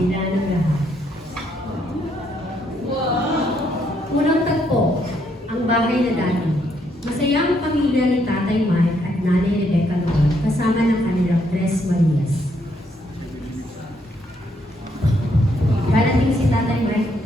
kabila ng lahat. Unang tagpo, ang bahay na dati. Masaya ang pamilya ni Tatay Mike at Nanay Rebecca noon kasama ng kanilang 3 Marias. Darating si Tatay Mike.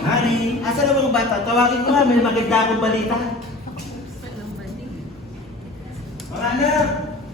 Honey, asa na mga bata? Tawagin ko nga, may maganda akong balita. Mga anak,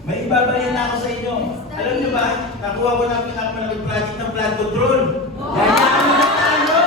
may ibabalita ako sa inyo. Alam niyo ba, nakuha ko na pinakamalang project ng flood control. Dahil kami na tayo!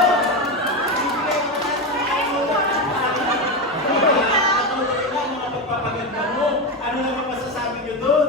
Mga pagpapaganda mo. Ano naman masasabi niyo doon?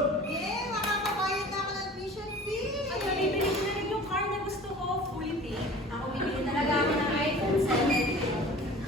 Makakabayad na ako ng tuition fee! At bibili ko na rin yung car na gusto ko, fully paid. Ako bibili talaga ako ng iPhone 7.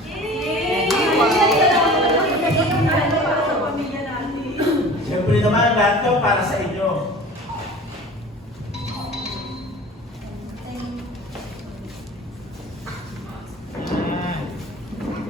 Yay! Siyempre naman, lahat to para sa inyo.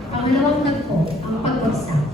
Pangalawang tagpo, ang pagbagsak.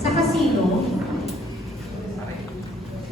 Sa kasino,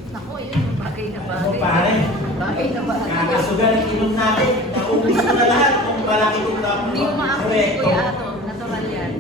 Naku, yun, bagay na Ako bagay. pare, Bagay na bagay. kakasugal ang inom natin. Naubos ko na lahat kung malaki kong Hindi mo maaakit, Kuya Ato. Natural yan.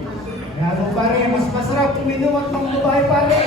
Gano pare, mas masarap uminom at mga babae pare.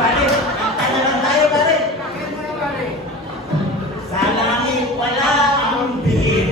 Pare, kanta na lang tayo pare. Bakit mo na pare? Sa langit wala ang bihim.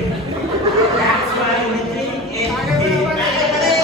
That's why we drink it. Pare, pare.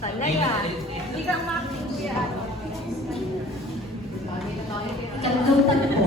Sanay yan. Hindi ka umakting, Kuya Ato. ikatlong tagpo.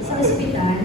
Sa ospital,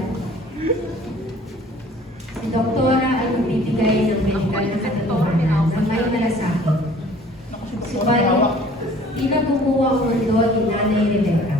si Doktora ay magbibigay ng medikal na katotohanan na may malasakit. Subalit, di nakukuha ang mundo ni Nanay Rebecca.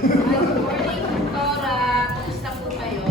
Good morning, Doktora. Kumusta po kayo?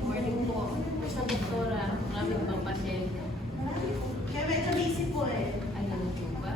Morning po. Kumusta, Doktora? Marami bang pasyente? Kaya medyo busy po eh. Alam po ba?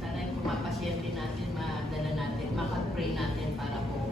Sana yung pumapasyente natin, madala natin, makapray natin para po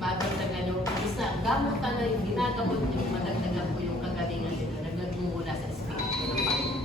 madagdagan yung isa. Gamot ka na yung ginagamot yung madagdagan po yung kagalingan nila na nagmumula sa Espiritu ng Panginoon.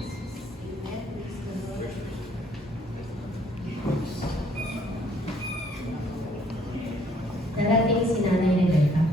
Darating si Nanay Rebecca.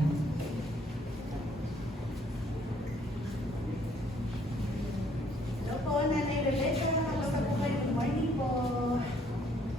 Hello po, Nanay Rebecca. Kamusta po kayo? Good morning po.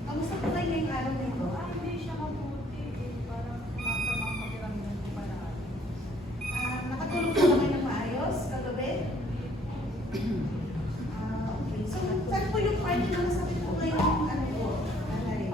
Kamusta po kayo ngayong araw nito? Hindi siya mabuti. Parang sumasama ang pakiramdam ko paraan. Nakatulog po naman ng maayos kagabi? Okay. So, saan po yung part na masakit po kayo ng ano po? Nanay?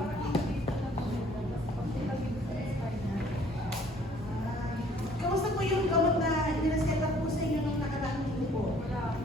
Kamusta po yung gamot na nireseta po sa inyo nung nakaraang linggo po? Wala.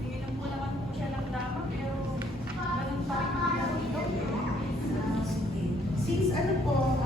Iniinom ko naman po siya ng dama, pero ganun pa rin po yan. Sige. Since ano po,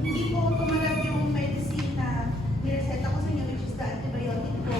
hindi po tumalab yung medicine na nireseta ko sa inyo, which is the antibiotic po,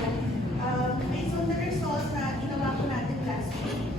based on the results na ginawa po natin last week,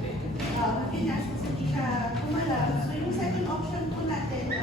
yun nga, since hindi siya tumalab, so yung second option po natin,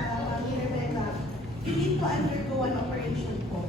ni Rebecca, you need to undergo an operation po.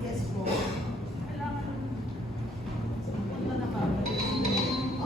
Yes po. Kailangan punta na ba?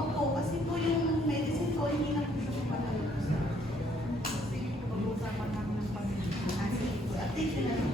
Opo, kasi po yung medicine ko, hindi na po siya tumalab. Sige, pag-uusapan namin ng pamilya. Sige po, update nyo na lang.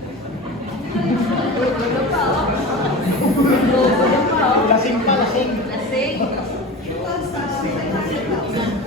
Lasing pa, lasing. Lasing. Because, 500,000.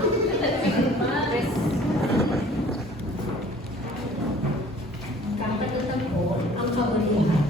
Kakatutag po ang kabulihan.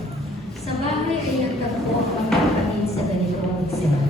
Sa bahay ay nagtagpo ang kapatid sa ganitong eksena.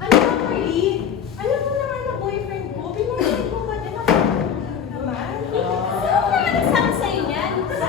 Ano ba, Carly? Alam mo naman na boyfriend ko, binigyan ko ba din ako naman? Saan naman nagsabi sa'yo yan? Sa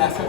wala sa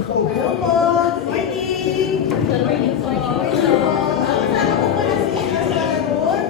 Hello po. Good morning. Good morning po. Kasama ko pala si Asara Ron.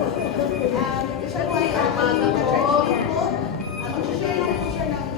Siya po ay aking na-treasury po. Mag-share lang po siya ng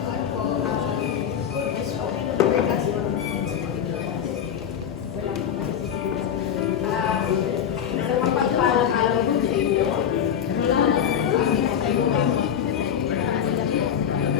Sa mapagpalang araw po sa inyo.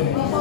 Opo,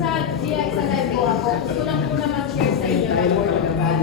sa GXLM po ako, gusto lang po na mag-share sa inyo ng word of God.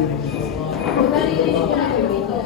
Kung narinig ko na po dito,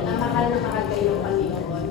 na mahal kayo ng Panginoon.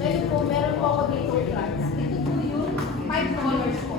Ngayon po, meron po ako dito tracks. Dito po yung 5 colors po.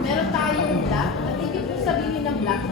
Meron tayong black, at ibig po sabihin ng black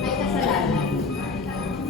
ay kasalanan.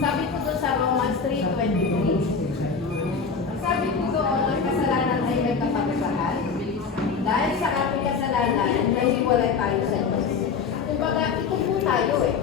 Sabi ko doon sa Romans 3:23, sabi ko doon, ang kasalanan ay may kapagsahan. Dahil sa ating kasalanan, nahiwalay tayo sa Diyos. Kumbaga, ito po tayo eh.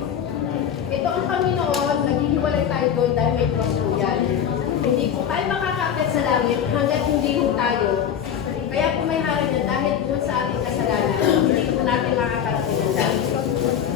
Ito ang Panginoon, naghihiwalay tayo doon dahil may cross po yan. Hindi po tayo makakakit sa langit hanggat hindi po tayo. Kaya po may harap yan dahil po sa ating kasalanan, hindi po natin makakarating ng langit.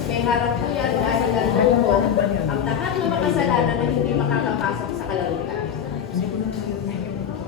May harap po yan dahil nandun po ang lahat ng mga kasalanan na hindi makakapasok sa kalangitan.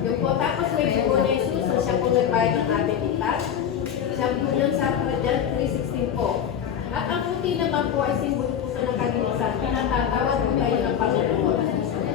Yung po, tapos may po na Jesus, so siya po nagbayad ng ating itas. Siya po yun sa John 3:16 po. At ang puti naman po ay simbolo po sa ng kalinisan, pinatatawad po tayo ng Panginoon.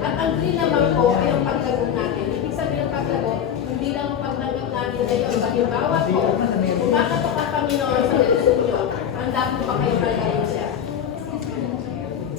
At ang green naman po ay ang paglago natin. Ibig sabihin ng paglago, hindi lang ang pagtanggap natin na yun. Halimbawa po, kung makatok ang Panginoon sa puso nyo, handa po ba kayo kalgayin siya?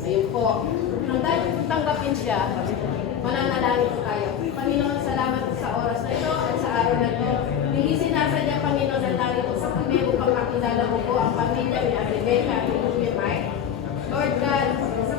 Ayun po. Handa nyo po tanggapin siya, mananalangin po tayo. Panginoon, salamat po sa oras na ito at sa araw na ito. Hindi sinasadya, Panginoon, na narito sa kami upang makilala mo po ang pamilya ni Ate Becca at ni Kuya Mike. Lord God,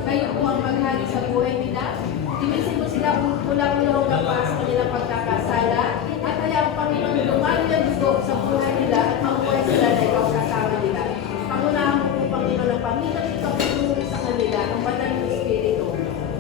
kayo po ang maghari sa buhay nila. Timisin mo sila ulang-ulang pa sa kanilang pagkakasala. At kaya ang Panginoon, lumalo yung dugo sa buhay nila at mabuhay sila na ikaw kasama nila. Pangunahan mo po, Panginoon, ang pamilya nito ang pagtulong sa kanila, ang banal ng Espiritu.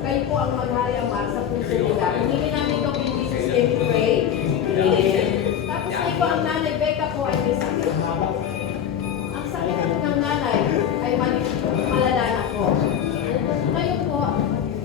Kayo po ang maghari ang sa puso nila. Hindi namin ito in Jesus' name we pray. Amen. Tapos ay po ang nanay Becca po ay may sakit. Ang sakit ng nanay ay malala na po. Ngayon po,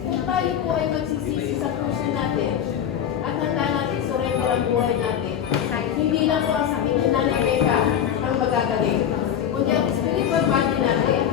kung tayo po ay magsisisi sa puso natin at handa natin surrender ang buhay natin, hindi lang po ang sakit ng nanay Becca ang magagaling. Kundi ang spiritual body natin,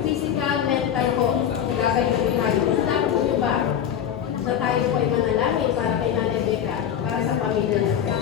physical, mental po, gagawin tayo. Handa po nyo ba na tayo po ay manalangin para kay nanay Becca, para sa pamilya natin?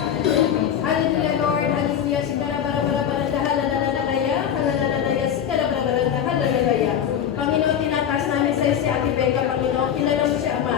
Hallelujah, Lord. Hallelujah. Sikarabarabarabaranda, halalalalaya, halalalalaya, sikarabarabaraanda, halalalalaya. Panginoon, tinataas namin sa iyo si Ate Becca, Panginoon. Kilala mo siya, Ama.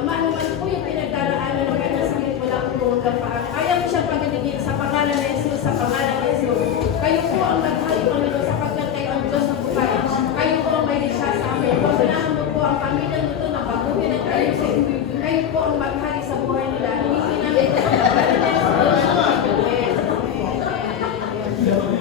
Ama, ano man po yung pinagdaraanan ng kanyang sakit mula kung paan. Ayaw mo siyang pagaligin sa pangalan ng Jesus, sa pangalan ng Jesus. Kayo po ang naghari, Panginoon, sapagkat kayo ang Diyos ng buhay. Kayo po ang may lisya sa amin. Pagulahan mo po ang pamilya nito na baguhin at ayusin. Kayo po ang maghari sa buhay nila. Hindi namin ito. Amen.